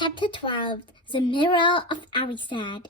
Chapter 12 The Mirror of Erised.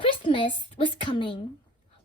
Christmas was coming.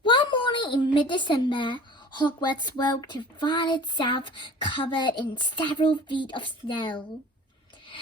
One morning in mid-December, Hogwarts woke to find itself covered in several feet of snow.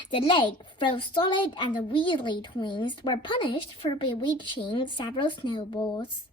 The lake froze solid and the Weasley twins were punished for bewitching several snowballs,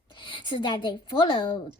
so that they followed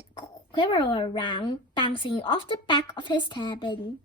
Quirrell around, bouncing off the back of his turban.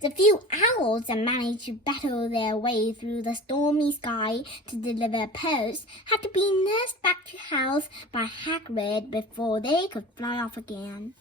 The few owls that managed to battle their way through the stormy sky to deliver post had to be nursed back to health by Hagrid before they could fly off again.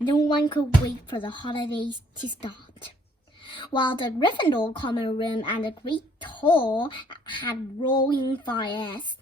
No one could wait for the holidays to start. While the Gryffindor common room and the Great Hall had roaring fires,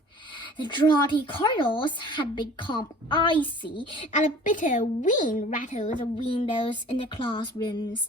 the draughty corridors had become icy and a bitter wind rattled the windows in the classrooms.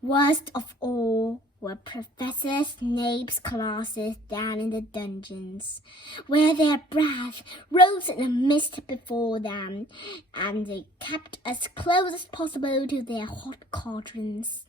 Worst of all were Professor Snape's classes down in the dungeons, where their breath rose in a mist before them, and they kept as close as possible to their hot cauldrons.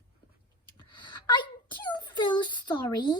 "I do feel sorry,"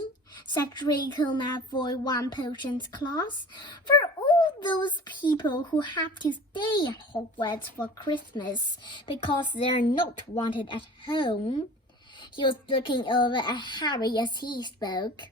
said Draco Malfoy one potion's class, "for all those people who have to stay at Hogwarts for Christmas because they're not wanted at home." He was looking over at Harry as he spoke.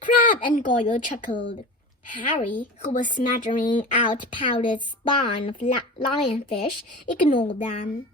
Crabbe and Goyle chuckled. Harry, who was smattering out powdered spine of lionfish, ignored them.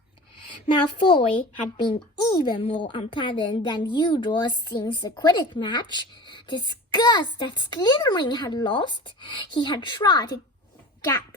Malfoy had been even more unpleasant than usual since the Quidditch match. Disgusted that Slytherin had lost, he had tried to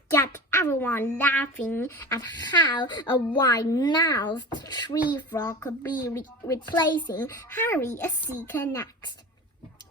get everyone laughing at how a wide-mouthed tree frog could be replacing Harry as Seeker next.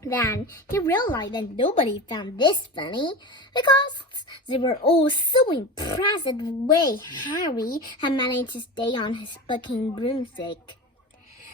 Then he realized that nobody found this funny because they were all so impressed at the way Harry had managed to stay on his bucking broomstick.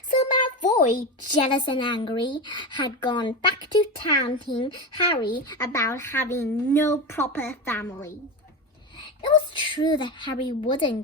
So Malfoy, jealous and angry, had gone back to taunting Harry about having no proper family. It was true that Harry wasn't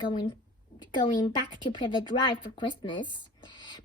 going back to Privet Drive for Christmas.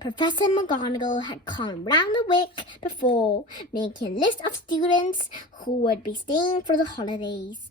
Professor McGonagall had come round the week before, making a list of students who would be staying for the holidays.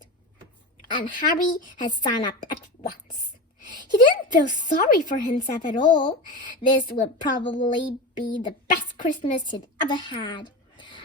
And Harry had signed up at once. He didn't feel sorry for himself at all. This would probably be the best Christmas he'd ever had.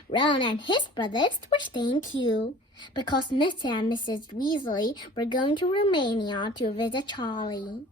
Ron and his brothers were staying too, because Mr. and Mrs. Weasley were going to Romania to visit Charlie.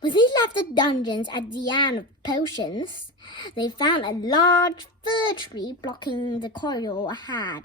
When they left the dungeons at the end of potions, they found a large fir tree blocking the corridor ahead.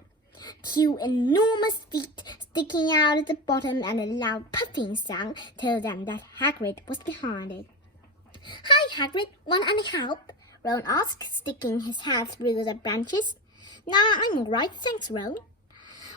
Two enormous feet sticking out at the bottom and a loud puffing sound told them that Hagrid was behind it. "Hi, Hagrid. Want any help?" Ron asked, sticking his head through the branches. "Nah, I'm all right, thanks, Ron."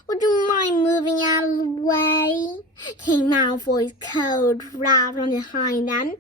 "Would you mind moving out of the way?" came Malfoy's cold growl from behind them.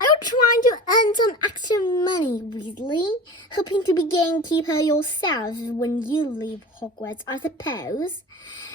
"Are you trying to earn some extra money, Weasley? Hoping to be gamekeeper yourself when you leave Hogwarts, I suppose?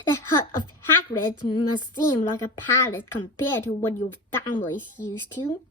The hut of Hagrid must seem like a palace compared to what your family's used to."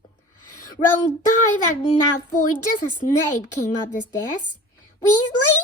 Ron dived at Malfoy just as Snape came up the stairs. "Weasley?"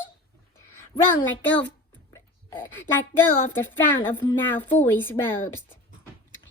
Ron let go of the front of Malfoy's robes.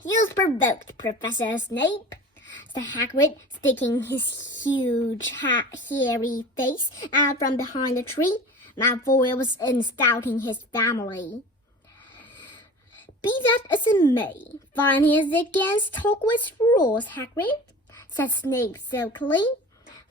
"You've provoked Professor Snape," said Hagrid, sticking his huge, hairy face out from behind the tree. Malfoy was insulting his family. "Be that as it may, finding is against Hogwarts rules, Hagrid," said Snape silkily.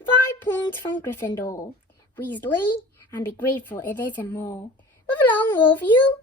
5 points from Gryffindor. Weasley, and be grateful it isn't more. Move along, all of you."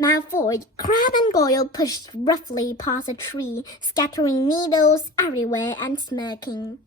Malfoy, Crabbe and Goyle pushed roughly past the tree, scattering needles everywhere and smirking.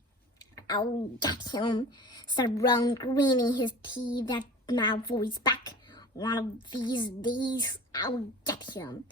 "I'll get him," said Ron, grinning his teeth at Malfoy's back. "One of these days, I'll get him."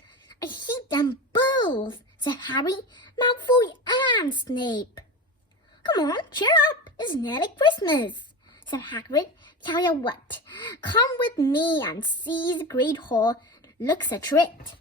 "I hate them both," said Harry, Malfoy and Snape. "Come on, cheer up. It's nearly Christmas," said Hagrid. "Tell you what, come with me and see the Great Hall. Looks a treat."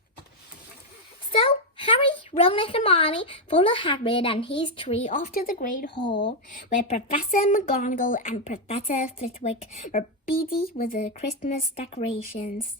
So Harry, Ron and Hermione follow Hagrid and his tree off to the Great Hall, where Professor McGonagall and Professor Flitwick were busy with the Christmas decorations.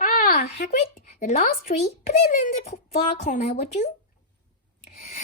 Ah, Hagrid, the last tree, put it in the far corner, would you?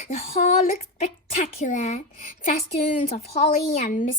The hall looked spectacular. Festoons of holly and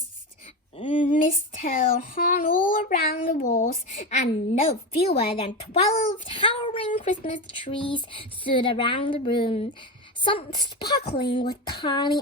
mistletoe hung all around the walls, and no fewer than 12 towering Christmas trees stood around the room, some sparkling with tiny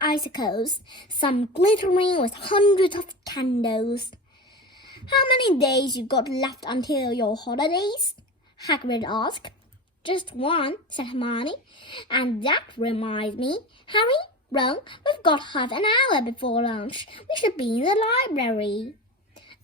icicles, some glittering with hundreds of candles. How many days you got left until your holidays? Hagrid asked. Just one, said Hermione. And that reminds me, Harry, Ron, we've got half an hour before lunch. We should be in the library.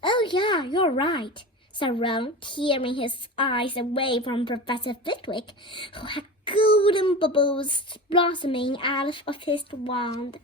Oh, yeah, you're right, said Ron, tearing his eyes away from Professor Flitwick, who had golden bubbles blossoming out of his wand,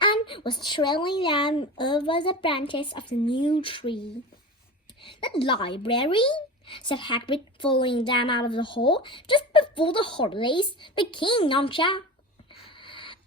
and was trailing them over the branches of the new tree. The library? Said Hagrid, following them out of the hall just before the holidays begin, aren't ya?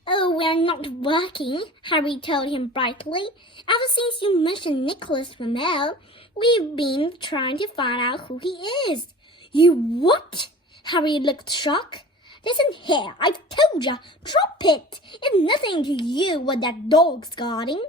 Oh, we're not working, Harry told him brightly. Ever since you mentioned Nicholas Flamel, we've been trying to find out who he is. You what? Harry looked shocked. Listen here, I've told ya, drop it. It's nothing to you what that dog's guarding.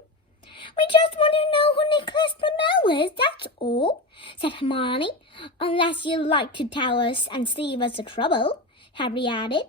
We just want to know who Nicholas Flamel is, that's all, said Hermione. Unless you'd like to tell us and save us the trouble, Harry added.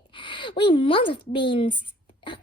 We must have been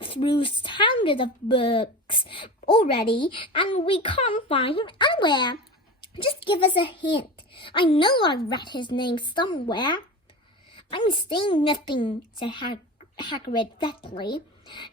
through hundreds of books already, and we can't find him anywhere. Just give us a hint. I know I've read his name somewhere. I'm saying nothing, said Hagrid thoughtfully.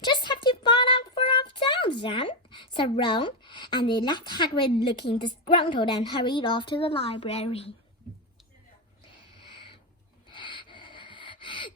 Just have to find out for ourselves then, said Ron, and they left Hagrid looking disgruntled and hurried off to the library.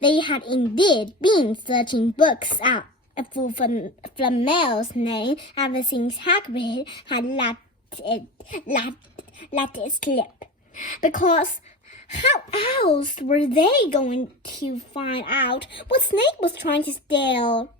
They had indeed been searching books out for Flamel's name ever since Hagrid had let it slip, because how else were they going to find out what Snape was trying to steal?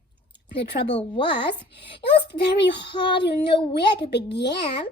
The trouble was, it was very hard to know where to begin,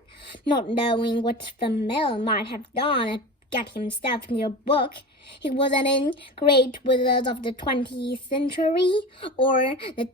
not knowing what Flamel might have done and get himself into a book he wasn't in, Great Wizards of the 20th Century, or the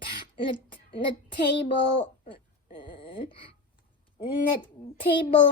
table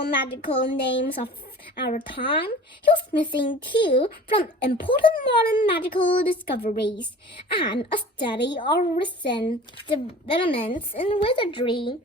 magical names of our time. He was missing too from important modern magical discoveries and a study of recent developments in wizardry.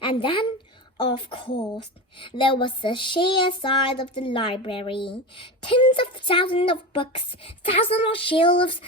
And then, of course, there was the sheer size of the library. Tens of thousands of books, thousands of shelves,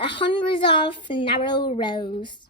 hundreds of narrow rows.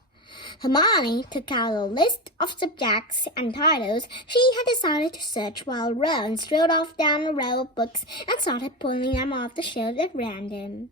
Hermione took out a list of subjects and titles she had decided to search, while Ron strolled off down a row of books and started pulling them off the shelves at random.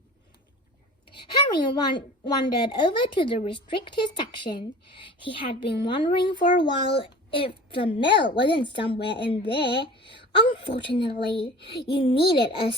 Harry wandered over to the restricted section. He had been wondering for a while if Flamel wasn't somewhere in there. Unfortunately, you needed a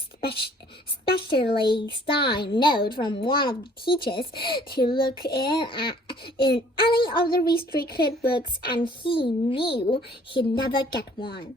specially signed note from one of the teachers to look in any of the restricted books, and he knew he'd never get one.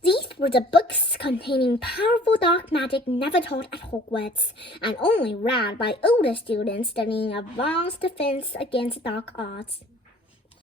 These were the books containing powerful dark magic never taught at Hogwarts, and only read by older students studying advanced defense against dark arts.